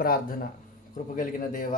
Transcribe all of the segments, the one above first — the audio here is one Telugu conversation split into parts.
ప్రార్థన. కృపగలిగిన దేవ,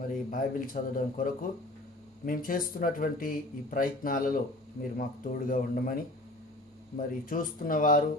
మరి బైబిల్ చదవడం కొరకు మేము చేస్తున్నటువంటి ఈ ప్రయత్నాలలో మీరు మాకు తోడుగా ఉండమని, మరి చూస్తున్నవారు,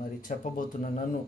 మరి చెప్పబోతున్న నన్ను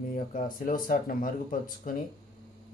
మీ యొక్క శిలువసాటున మరుగుపరుచుకొని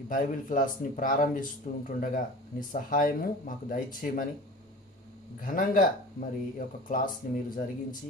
ఈ బైబిల్ క్లాస్ని ప్రారంభిస్తూ ఉంటుండగా నీ సహాయము మాకు దయచేయమని, ఘనంగా మరి ఈ యొక్క క్లాస్ని మీరు జరిగించి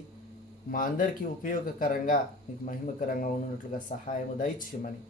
మా అందరికీ ఉపయోగకరంగా, మీకు మహిమకరంగా ఉన్నట్లుగా సహాయము దయచేయమని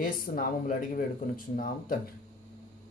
యేసు నామములు అడిగి వేడుకొనుచున్నాము తండ్రి.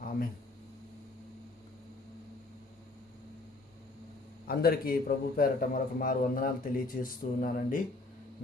ఆమేన్. అందరికీ ప్రభు పేరట మరొక మారు వందనాలు తెలియజేస్తూ ఉన్నానండి.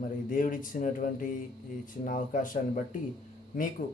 మరి దేవుడిచ్చినటువంటి ఈ చిన్న అవకాశాన్ని బట్టి మీకు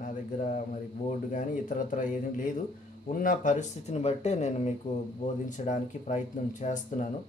నా దగ్గర మరి బోర్డు కానీ ఇతరత్ర ఏమీ లేదు, ఉన్న పరిస్థితిని బట్టే నేను మీకు బోధించడానికి ప్రయత్నం చేస్తున్నాను.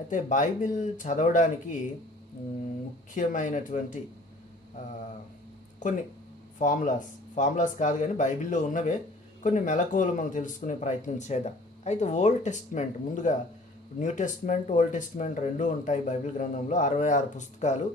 అయితే బైబిల్ చదవడానికి ముఖ్యమైనటువంటి కొన్ని ఫార్ములాస్ కాదు కానీ బైబిల్లో ఉన్నవే కొన్ని మెలకువలు మనం తెలుసుకునే ప్రయత్నం చేద్దాం. అయితే ఓల్డ్ టెస్ట్మెంట్, ముందుగా న్యూ టెస్ట్మెంట్, ఓల్డ్ టెస్ట్మెంట్ రెండూ ఉంటాయి బైబిల్ గ్రంథంలో. 66 పుస్తకాలు.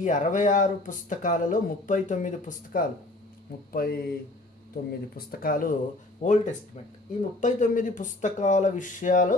ఈ 66 పుస్తకాలలో 39 పుస్తకాలు ఓల్డ్ టెస్ట్మెంట్. ఈ 39 పుస్తకాల విషయాలు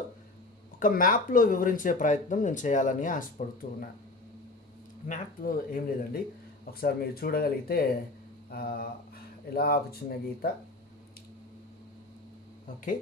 ఒక మ్యాప్లో వివరించే ప్రయత్నం నేను చేయాలని ఆశపడుతూ ఉన్నాను. మ్యాప్లో ఏం లేదండి, ఒకసారి మీరు చూడగలిగితే ఇలా ఒక చిన్న గీత, ఓకే,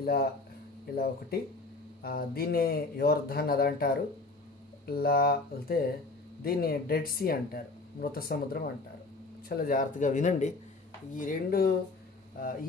ఇలా ఒకటి, దీన్ని యోర్దాన్ నది అంటారు. ఇలా వెళ్తే దీన్ని డెడ్ సీ అంటారు, మృత సముద్రం అంటారు. చాలా జాగ్రత్తగా వినండి. ఈ రెండు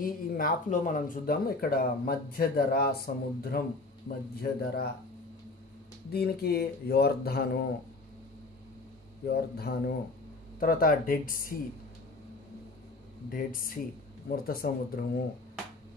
ఈ మ్యాప్లో మనం చూద్దాము. ఇక్కడ మధ్యధరా సముద్రం, మధ్యధరా, దీనికి యోర్దాను, తర్వాత డెడ్ సీ మృత సముద్రము.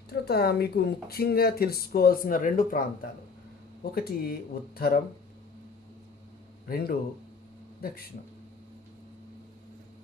తర్వాత మీకు ముఖ్యంగా తెలుసుకోవాల్సిన రెండు ప్రాంతాలు, ఒకటి ఉత్తరం, రెండు దక్షిణం.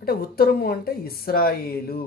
అంటే ఉత్తరము అంటే ఇస్రాయేలు,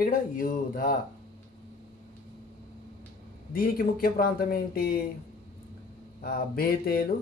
ఇక్కడ యూదా. దీనికి ముఖ్య ప్రాంతం ఏంటి? బేతేలు,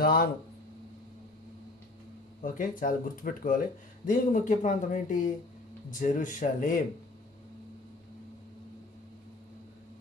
దాను. ఓకే, చాలా గుర్తుపెట్టుకోవాలి. దీనికి ముఖ్య ప్రాంతం ఏంటి? జెరూషలేం.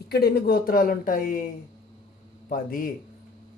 ఇక్కడ ఎన్ని గోత్రాలు ఉంటాయి? 10.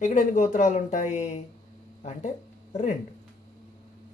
ఇక్కడ ఎన్ని గోత్రాలు ఉంటాయి అంటే 2.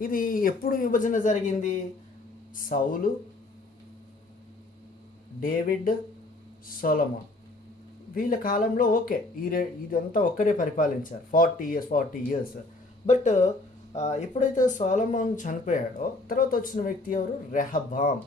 ఇది ఎప్పుడు విభజన జరిగింది? సౌలు, డేవిడ్, సొలొమోన్ వీళ్ళ కాలంలో. ఓకే, ఇదంతా ఒక్కడే పరిపాలించారు 40 ఇయర్స్. బట్ ఎప్పుడైతే సొలొమోన్ చనిపోయాడో తర్వాత వచ్చిన వ్యక్తి ఎవరు? రెహబాం.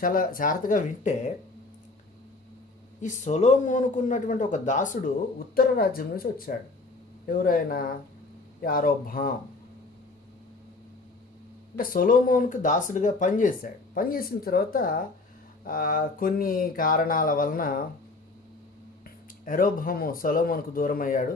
చాలా జాగ్రత్తగా వింటే, ఈ సొలొమోనుకున్నటువంటి ఒక దాసుడు ఉత్తర రాజ్యం నుంచి వచ్చాడు. ఎవరైనా? యారోబాం. అంటే సొలొమోనుకు దాసుడుగా పనిచేశాడు. పనిచేసిన తర్వాత కొన్ని కారణాల వలన యరొబాము సొలొమోనుకు దూరం అయ్యాడు.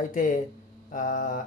అయితే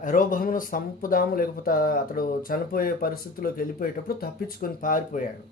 యరొబామును సంపుదాము, లేకపోతే అతడు చనిపోయే పరిస్థితిలోకి వెళ్ళిపోయేటప్పుడు తప్పించుకొని పారిపోయాడు.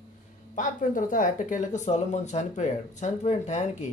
పారిపోయిన తర్వాత అట్టకేళ్ళకు సొలొమోన్ చనిపోయాడు. చనిపోయిన టయానికి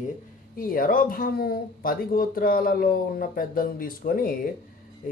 ఈ యరొబాము 10 గోత్రాలలో ఉన్న పెద్దలను తీసుకొని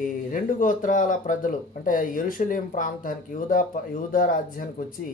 ఈ 2 గోత్రాల ప్రజలు, అంటే యెరూషలేం ప్రాంతానికి, యూదా రాజ్యానికి వచ్చి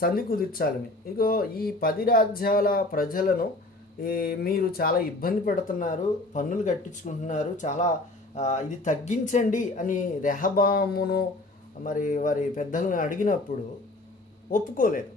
సంధి కుదిర్చాలని. ఇగో ఈ 10 రాజ్యాల ప్రజలను మీరు చాలా ఇబ్బంది పెడుతున్నారు, పన్నులు కట్టించుకుంటున్నారు, చాలా ఇది తగ్గించండి అని రెహబామును మరి వారి పెద్దలను అడిగినప్పుడు ఒప్పుకోలేదు.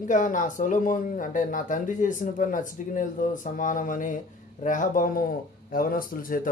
ఇంకా నా సొలొమోన్ అంటే నా తండ్రి చేసిన పని నా చిటికినేలతో సమానమని రెహబాము యవనస్తుల చేత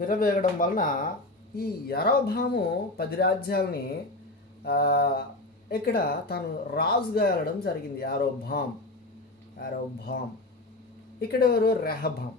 విర్రవేగడం వలన ఈ యరొబాము 10 రాజ్యాలని ఇక్కడ తాను రాజుగా వెళ్ళడం జరిగింది. యారోబాం. ఇక్కడ ఎవరు? రెహబాం.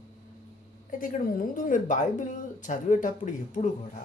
అయితే ఇక్కడ ముందు మీరు బైబిల్ చదివేటప్పుడు ఎప్పుడు కూడా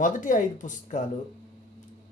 మొదటి 5 పుస్తకాలు,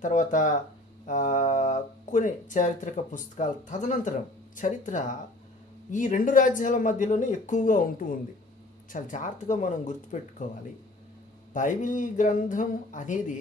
తర్వాత కొన్ని చారిత్రక పుస్తకాలు, తదనంతరం చరిత్ర ఈ 2 రాజ్యాల మధ్యలోనే ఎక్కువగా ఉంటూ ఉంది. చాలా జాగ్రత్తగా మనం గుర్తుపెట్టుకోవాలి. బైబిల్ గ్రంథం అనేది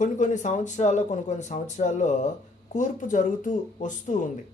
కొన్ని సంవత్సరాల్లో కూర్పు జరుగుతూ వస్తూ ఉంది.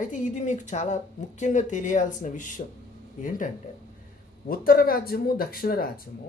అయితే ఇది మీకు చాలా ముఖ్యంగా తెలియాల్సిన విషయం. ఏంటంటే ఉత్తర రాజ్యము, దక్షిణ రాజ్యము,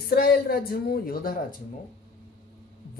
ఇస్రాయేల్ రాజ్యము, యూదా రాజ్యము,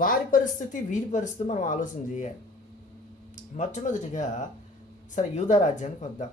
వారి పరిస్థితి వీరి పరిస్థితి మనం ఆలోచన చేయాలి. మొట్టమొదటిగా సరే యూదా రాజ్యానికి వద్దాం.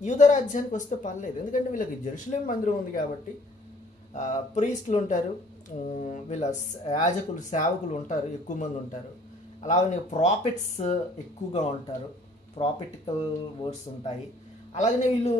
యూదా రాజ్యానికి వస్తే పర్లేదు, ఎందుకంటే వీళ్ళకి జెరూసలేం మందిరం ఉంది కాబట్టి ప్రీస్టులు ఉంటారు, వీళ్ళ యాజకులు సేవకులు ఉంటారు, ఎక్కువ మంది ఉంటారు. అలాగే ప్రాఫిట్స్ ఎక్కువగా ఉంటారు, ప్రాఫిటికల్ వర్డ్స్ ఉంటాయి. అలాగనే వీళ్ళు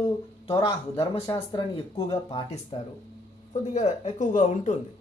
తొరాహు ధర్మశాస్త్రాన్ని ఎక్కువగా పాటిస్తారు, కొద్దిగా ఎక్కువగా ఉంటుంది.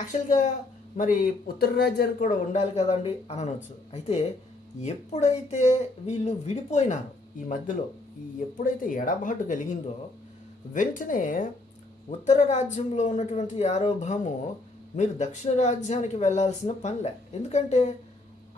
యాక్చువల్గా మరి ఉత్తర రాజ్యాలు కూడా ఉండాలి కదండి అని అనొచ్చు. అయితే ఎప్పుడైతే వీళ్ళు విడిపోయినారో ఈ మధ్యలో, ఎప్పుడైతే ఎడబాటు కలిగిందో వెంటనే ఉత్తర రాజ్యంలో ఉన్నటువంటి యారోబాము మీరు దక్షిణ రాజ్యానికి వెళ్ళాల్సిన పనిలే. ఎందుకంటే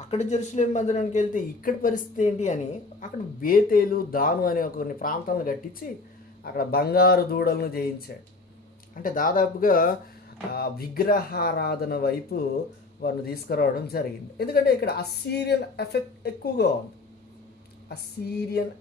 అక్కడ జెరూసలేం మందిరానికి వెళ్తే ఇక్కడ పరిస్థితి ఏంటి అని అక్కడ బేతేలు, దాను అనే కొన్ని ప్రాంతాలను కట్టించి అక్కడ బంగారు దూడలను చేయించాడు. అంటే దాదాపుగా విగ్రహారాధన వైపు వారిని తీసుకురావడం జరిగింది. ఎందుకంటే ఇక్కడ అస్సీరియన్ ఎఫెక్ట్ ఎక్కువగా ఉంది. అస్సీరియన్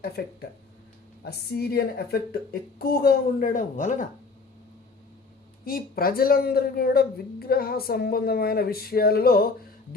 ఎఫెక్ట్ ఎక్కువగా ఉండడం వలన ఈ ప్రజలందరూ కూడా విగ్రహ సంబంధమైన విషయాలలో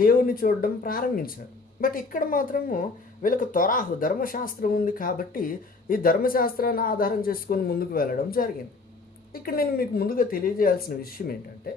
దేవుణ్ణి చూడడం ప్రారంభించారు. బట్ ఇక్కడ మాత్రము వీళ్ళకు తొరాహు ధర్మశాస్త్రం ఉంది కాబట్టి ఈ ధర్మశాస్త్రాన్ని ఆధారం చేసుకొని ముందుకు వెళ్ళడం జరిగింది. ఇక్కడ నేను మీకు ముందుగా తెలియజేయాల్సిన విషయం ఏంటంటే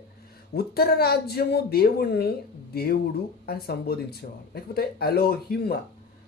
ఉత్తర రాజ్యము దేవుణ్ణి దేవుడు అని సంబోధించేవారు, లేకపోతే ఎలోహిమ్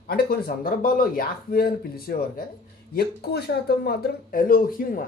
అంటే కొన్ని సందర్భాల్లో యాహ్వే అని పిలిచేవారు, కానీ ఎక్కువ శాతం మాత్రం ఎలోహిమ్.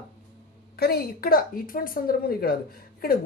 కానీ ఇక్కడ ఇటువంటి సందర్భం ఇక్కడ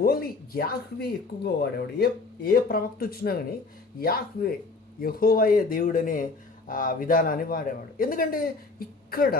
ఓన్లీ యాహ్వే ఎక్కువగా వాడేవాడు. ఏ ప్రవక్త వచ్చినా కానీ యాహ్వే, యెహోవాయే దేవుడనే విధానాన్ని వాడేవాడు. ఎందుకంటే ఇక్కడ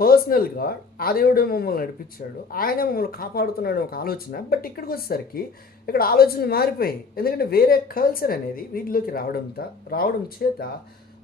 పర్సనల్గా ఆ దేవుడే మమ్మల్ని నడిపించాడు, ఆయన మమ్మల్ని కాపాడుతున్నాడు ఒక ఆలోచన. బట్ ఇక్కడికి వచ్చేసరికి ఇక్కడ ఆలోచనలు మారిపోయాయి. ఎందుకంటే వేరే కల్చర్ అనేది వీటిలోకి రావడం చేత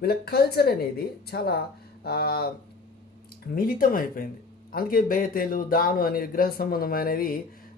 వీళ్ళ కల్చర్ అనేది చాలా మిళితం అయిపోయింది. అందుకే బేతేలు, దాను అనే విగ్రహ సంబంధమైనవి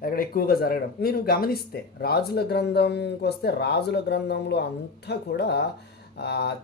అక్కడ ఎక్కువగా జరగడం. మీరు గమనిస్తే రాజుల గ్రంథంకి వస్తే రాజుల గ్రంథంలో అంతా కూడా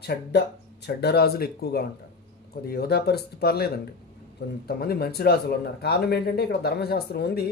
చెడ్డ రాజులు ఎక్కువగా ఉంటారు. కొద్దిగా యోధా పరిస్థితి పర్లేదండి, కొంతమంది మంచి రాజులు ఉన్నారు. కారణం ఏంటంటే ఇక్కడ ధర్మశాస్త్రం ఉంది,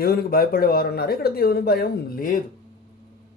దేవునికి భయపడేవారు ఉన్నారు, ఇక్కడ దేవుని భయం లేదు.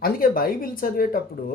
అందుకే బైబిల్ చదివేటప్పుడు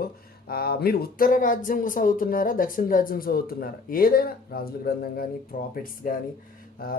మీరు ఉత్తర రాజ్యం చదువుతున్నారా, దక్షిణ రాజ్యం చదువుతున్నారా, ఏదైనా రాజుల గ్రంథం కానీ ప్రాఫిట్స్ కానీ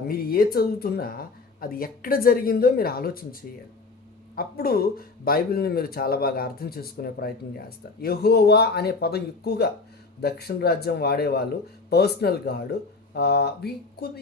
మీరు ఏ చదువుతున్నా అది ఎక్కడ జరిగిందో మీరు ఆలోచన చేయాలి. అప్పుడు బైబిల్ని మీరు చాలా బాగా అర్థం చేసుకునే ప్రయత్నం చేస్తారు. యెహోవా అనే పదం ఎక్కువగా దక్షిణ రాజ్యం వాడేవాళ్ళు పర్సనల్ గాడు,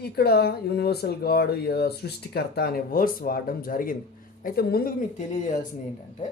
ఇక్కడ యూనివర్సల్ గాడ్, సృష్టికర్త అనే వర్డ్స్ వాడడం జరిగింది. అయితే ముందుకు మీకు తెలియజేయాల్సింది ఏంటంటే,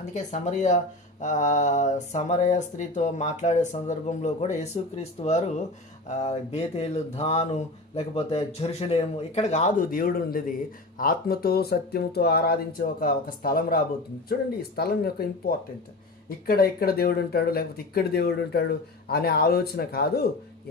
అందుకే సమరయ స్త్రీతో మాట్లాడే సందర్భంలో కూడా యేసుక్రీస్తు వారు బేతేలు, దాను లేకపోతే జెరూసలేము ఇక్కడ కాదు దేవుడు ఉండేది, ఆత్మతో సత్యముతో ఆరాధించే ఒక స్థలం రాబోతుంది. చూడండి ఈ స్థలం యొక్క ఇంపార్టెంట్. ఇక్కడ దేవుడు ఉంటాడు లేకపోతే ఇక్కడ దేవుడు ఉంటాడు అనే ఆలోచన కాదు.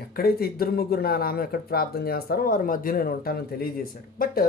ఎక్కడైతే 2-3 నా నామం ఎక్కడ ప్రార్థన చేస్తారో వారి మధ్య నేను ఉంటానని తెలియజేశాడు. బట్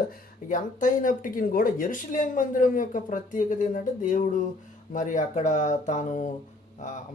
ఎంతైనప్పటికీ కూడా యెరూషలేము మందిరం యొక్క ప్రత్యేకత ఏంటంటే దేవుడు మరి అక్కడ తాను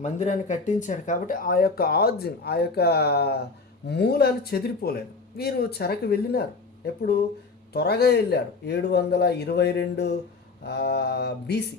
మందిరాన్ని కట్టించాడు కాబట్టి ఆ యొక్క ఆర్జిన్, ఆ యొక్క మూలాలు చెదిరిపోలేదు. వీరు చెరకు వెళ్ళినారు, ఎప్పుడు త్వరగా వెళ్ళారు, 722 BC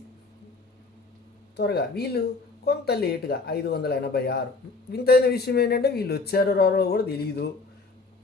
త్వరగా. వీళ్ళు కొంత లేటుగా 586. వింతైన విషయం ఏంటంటే వీళ్ళు వచ్చారో రారో కూడా తెలియదు,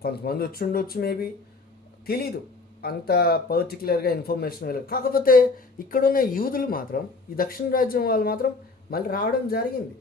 కొంతమంది వచ్చి ఉండొచ్చు, మేబీ తెలీదు, అంత పర్టికులర్గా ఇన్ఫర్మేషన్ వెళ్ళదు. కాకపోతే ఇక్కడున్న యూదులు మాత్రం, ఈ దక్షిణ రాజ్యం వాళ్ళు మాత్రం మళ్ళీ రావడం జరిగింది,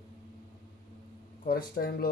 కొరస్ టైంలో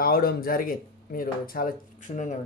రావడం జరిగింది. మీరు చాలా క్షుణ్ణంగా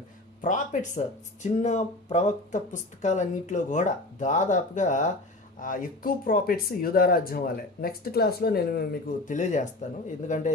ప్రాఫిట్స్, చిన్న ప్రవక్త పుస్తకాలన్నింటిలో కూడా దాదాపుగా ఎక్కువ ప్రాఫిట్స్ యూదా రాజ్యం వాళ్ళే. నెక్స్ట్ క్లాస్లో నేను మీకు తెలియజేస్తాను, ఎందుకంటే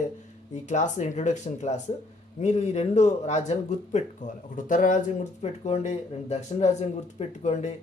ఈ క్లాస్ ఇంట్రొడక్షన్ క్లాసు. మీరు ఈ 2 రాజ్యాలను గుర్తుపెట్టుకోవాలి. ఒకటి ఉత్తర రాజ్యం గుర్తుపెట్టుకోండి, 2 దక్షిణ రాజ్యం గుర్తుపెట్టుకోండి.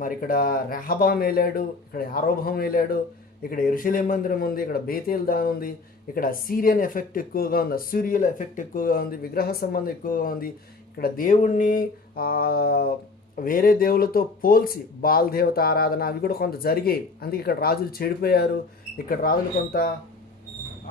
మరి ఇక్కడ రెహబాం వెళ్ళాడు, ఇక్కడ యారోబాం వెళ్ళాడు, ఇక్కడ యెరూషలేము మందిరం ఉంది, ఇక్కడ బేతేల్ దాన్ ఉంది, ఇక్కడ అస్సీరియన్ ఎఫెక్ట్ ఎక్కువగా ఉంది, అస్సూరియల్ ఎఫెక్ట్ ఎక్కువగా ఉంది, విగ్రహ సంబంధం ఎక్కువగా ఉంది. ఇక్కడ దేవుణ్ణి వేరే దేవులతో పోల్చి బాల్ దేవత ఆరాధన అవి కూడా కొంత జరిగాయి. అందుకే ఇక్కడ రాజులు చెడిపోయారు, ఇక్కడ రాజులు కొంత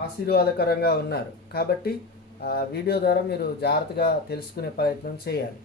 ఆశీర్వాదకరంగా ఉన్నారు. కాబట్టి వీడియో ద్వారా మీరు జాగ్రత్తగా తెలుసుకునే ప్రయత్నం చేయాలి.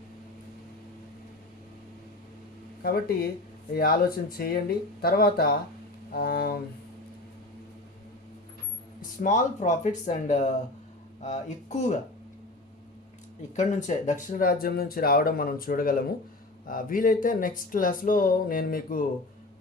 కాబట్టి ఈ ఆలోచన చేయండి. తర్వాత స్మాల్ ప్రాఫిట్స్ అండ్ ఎక్కువగా ఇక్కడ నుంచే దక్షిణ రాజ్యం నుంచి రావడం మనం చూడగలము. వీలైతే నెక్స్ట్ క్లాస్లో నేను మీకు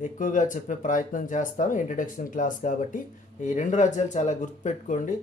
ఎక్కువగా చెప్పే ప్రయత్నం చేస్తాను, ఇంట్రడక్షన్ క్లాస్ కాబట్టి. ఈ 2 రాజ్యాలు చాలా గుర్తుపెట్టుకోండి.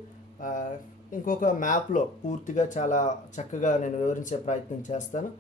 ఇంకొక మ్యాప్లో పూర్తిగా చాలా చక్కగా నేను వివరించే ప్రయత్నం చేస్తాను.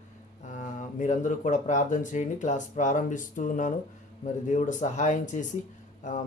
మీరందరూ కూడా ప్రార్థన చేయండి. క్లాస్ ప్రారంభిస్తున్నాను. మరి దేవుడు సహాయం చేసి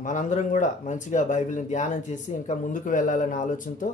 మనందరం కూడా మంచిగా బైబిల్ని ధ్యానం చేసి ఇంకా ముందుకు వెళ్ళాలనే ఆలోచనతో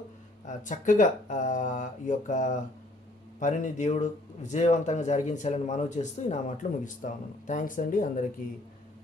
చక్కగా ఈ యొక్క పనిని దేవుడు విజయవంతంగా జరిగించాలని మనవి చేస్తూ నా మాటలు ముగిస్తా ఉన్నాను. థ్యాంక్స్ అండి అందరికీ.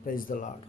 Praise the lord.